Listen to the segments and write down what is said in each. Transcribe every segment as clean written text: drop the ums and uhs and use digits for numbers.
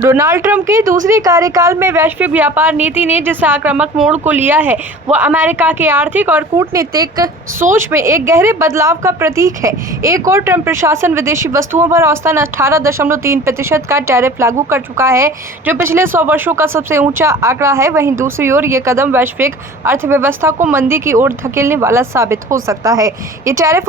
Donald Trump के दूसरे कार्यकाल में वैश्विक व्यापार नीति ने जिस आक्रामक मोड़ को लिया है वो अमेरिका के आर्थिक और कूटनीतिक सोच में एक गहरे बदलाव का प्रतीक है। एक और ट्रंप प्रशासन विदेशी वस्तुओं पर औसतन 18.3% का टैरिफ लागू कर चुका है, जो पिछले 100 वर्षों का सबसे ऊंचा आंकड़ा है। वहीं दूसरी ओर ये कदम वैश्विक अर्थव्यवस्था को मंदी की ओर धकेलने वाला साबित हो सकता है। ये टैरिफ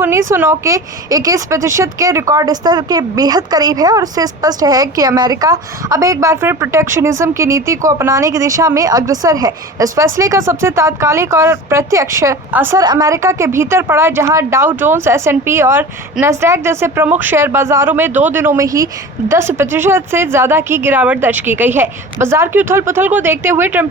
1909 के 21% के रिकॉर्ड स्तर के बेहद करीब है और इससे स्पष्ट है कि अमेरिका अब एक बार फिर प्रोटेक्शनिज्म की नीति को अपनाने की दिशा में अग्रसर है। इस फैसले का सबसे तात्कालिक और प्रत्यक्ष असर अमेरिका के भीतर पड़ा, जहां डाउ जोन्स, S&P और नैस्डैक जैसे प्रमुख शेयर बाजारों में 2 दिनों में ही 10% से ज्यादा की गिरावट दर्ज की गई है। बाजार की उथल-पुथल को देखते हुए ट्रंप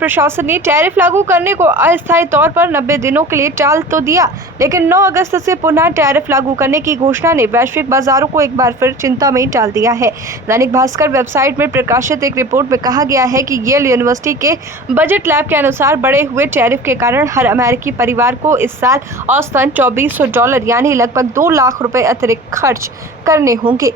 प्रशासन ने टैरिफ लागू करने को अस्थायी तौर पर 90 दिनों के लिए टाल तो दिया, लेकिन 9 अगस्त से पुनः टैरिफ लागू करने की घोषणा ने वैश्विक बाजारों को एक बार फिर चिंता में डाल दिया है। दैनिक भास्कर वेबसाइट में प्रकाशित एक रिपोर्ट में कहा गया है कि येल यूनिवर्सिटी के बजट लैब के अनुसार बढ़े हुए टैरिफ के कारण हर अमेरिकी परिवार को इस साल औसतन $2400 यानी लगभग 2 लाख रुपए अतिरिक्त खर्च करने होंगे।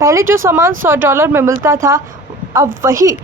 पहले जो सामान $100 में मिलता था अब वही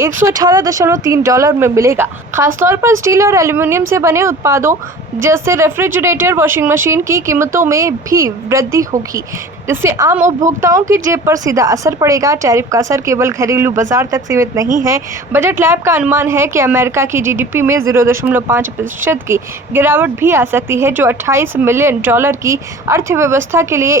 $118.3 में मिलेगा। खासतौर पर स्टील और एल्यूमिनियम से बने उत्पादों जैसे रेफ्रिजरेटर, वॉशिंग मशीन की कीमतों में भी वृद्धि होगी, जिससे आम उपभोक्ताओं की जेब पर सीधा असर पड़ेगा। टैरिफ का असर केवल घरेलू बाजार तक सीमित नहीं है। बजट लैब का अनुमान है कि अमेरिका की GDP में 0.5% की गिरावट भी आ सकती है, जो $28 मिलियन की अर्थव्यवस्था के लिए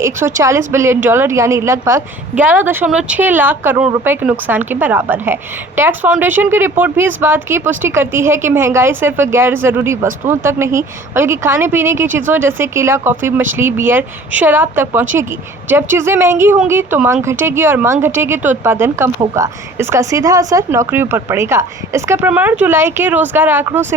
$140 बिलियन यानी लगभग 11.6 लाख करोड़ रुपए के नुकसान के बराबर है। टैक्स फाउंडेशन की रिपोर्ट भी इस बात की पुष्टि करती है कि महंगाई सिर्फ गैर जरूरी वस्तुओं तक नहीं, बल्कि खाने पीने की चीजों जैसे केला, कॉफी, मछली, बियर, शराब तक पहुंचेगी। जब चीजें महंगी होंगी तो मांग घटेगी और मांग घटेगी तो उत्पादन कम होगा। इसका सीधा असर नौकरियों पर पड़ेगा। इसका प्रमाण जुलाई के रोजगार आंकड़ों से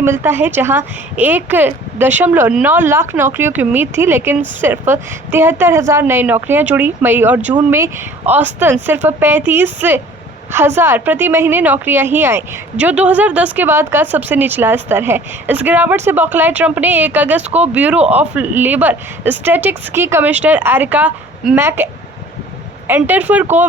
मिलता है, जहां 1.9 लाख नौकरियों की उम्मीद थी, लेकिन सिर्फ 73,000 नई नौकरियां जुड़ी। मई और जून में औसतन सिर्फ 35,000 प्रति महीने नौकरियां ही आई, जो 2010 के बाद का सबसे निचला स्तर है। इस गिरावट से बौखलाए ट्रंप ने 1 अगस्त को ब्यूरो ऑफ लेबर स्टैटिस्टिक्स की कमिश्नर एरिका मैकएंटरफर को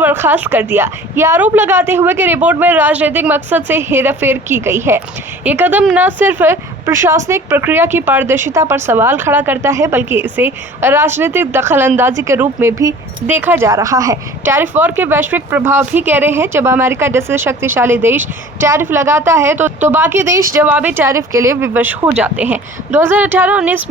बर्खास्त कर दिया, यह आरोप लगाते हुए कि रिपोर्ट में राजनीतिक मकसद से हेरफेर की गई है। ये कदम न सिर्फ प्रशासनिक प्रक्रिया की पारदर्शिता पर सवाल खड़ा करता है, बल्कि इसे राजनीतिक दखलंदाजी के रूप में भी देखा जा रहा है। टैरिफ वॉर के वैश्विक प्रभाव भी गहरे हैं। जब अमेरिका जैसे शक्तिशाली देश टैरिफ लगाता है तो बाकी देश जवाबी टैरिफ के लिए विवश हो जाते हैं। 2018-19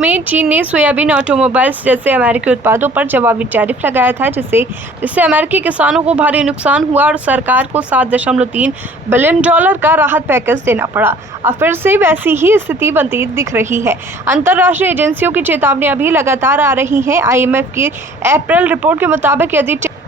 में चीन ने सोयाबीन, ऑटोमोबाइल्स जैसे अमेरिकी उत्पादों पर जवाबी टैरिफ लगाया था, जिससे अमेरिकी किसानों को भारी नुकसान हुआ और सरकार को $7.3 बिलियन का राहत पैकेज देना पड़ा। अब फिर से वैसी ही स्थिति बनती दिख रही है। अंतर्राष्ट्रीय एजेंसियों की चेतावनियां भी लगातार आ रही हैं। IMF की अप्रैल रिपोर्ट के मुताबिक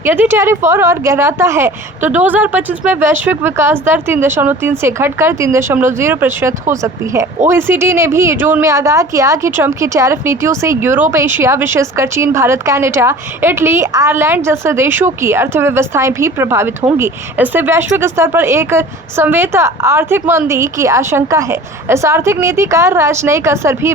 यदि टैरिफ वॉर और गहराता है तो 2025 में वैश्विक विकास दर 3.3 से घटकर 3.0% हो सकती है। OECD ने भी जून में आगाह किया कि ट्रंप की टैरिफ नीतियों से यूरोप, एशिया, विशेषकर चीन, भारत, कनाडा, इटली, आयरलैंड जैसे देशों की अर्थव्यवस्थाएं भी प्रभावित होंगी। इससे वैश्विक स्तर पर एक संवेद आर्थिक मंदी की आशंका है। इस आर्थिक नीति का राजनयिक असर भी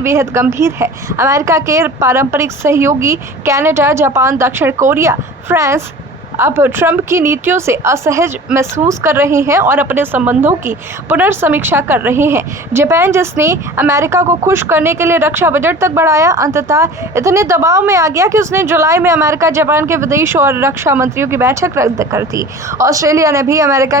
बेहद गंभीर है। अमेरिका के पारंपरिक सहयोगी कनाडा, जापान, दक्षिण कोरिया, फ्रांस अब ट्रंप की नीतियों से असहज महसूस कर रहे हैं और अपने संबंधों की पुनर्समीक्षा कर रहे हैं। जापान, जिसने अमेरिका को खुश करने के लिए रक्षा बजट तक बढ़ाया, अंततः इतने दबाव में आ गया कि उसने जुलाई में अमेरिका जापान के विदेश और रक्षा मंत्रियों की बैठक रद्द कर दी। ऑस्ट्रेलिया ने भी अमेरिका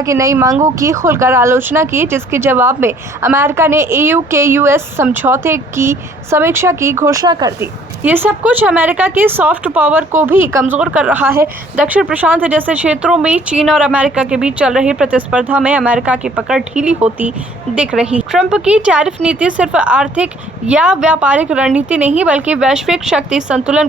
की नई मांगों की खुलकर आलोचना की, जिसके जवाब में अमेरिका ने EU के US समझौते की समीक्षा की घोषणा कर दी। ये सब कुछ अमेरिका की सॉफ्ट पावर को भी कमजोर कर रहा है। दक्षिण प्रशांत जैसे क्षेत्रों में चीन और अमेरिका के बीच चल रही प्रतिस्पर्धा में अमेरिका की पकड़ ढीली होती दिख रही। ट्रंप की टैरिफ नीति सिर्फ आर्थिक या व्यापारिक रणनीति नहीं, बल्कि वैश्विक शक्ति संतुलन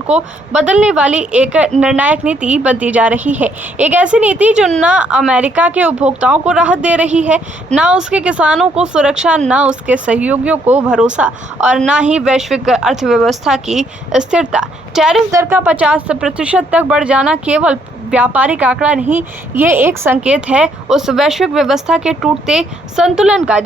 को बदलने वाली एक निर्णायक नीति बनती जा रही है। एक ऐसी नीति जो न अमेरिका के उपभोक्ताओं को राहत दे रही है, न उसके किसानों को सुरक्षा, न उसके सहयोगियों को भरोसा और न ही वैश्विक अर्थव्यवस्था की स्थिरता। टैरिफ दर का 50% तक बढ़ जाना केवल व्यापारिक आंकड़ा नहीं, ये एक संकेत है उस वैश्विक व्यवस्था के टूटते संतुलन का,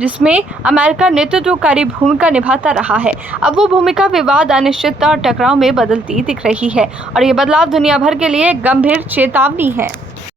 जिसमें अमेरिका नेतृत्वकारी भूमिका निभाता रहा है। अब वो भूमिका विवाद, अनिश्चितता और टकराव में बदलती दिख रही है और ये बदलाव दुनिया भर के लिए गंभीर चेतावनी है।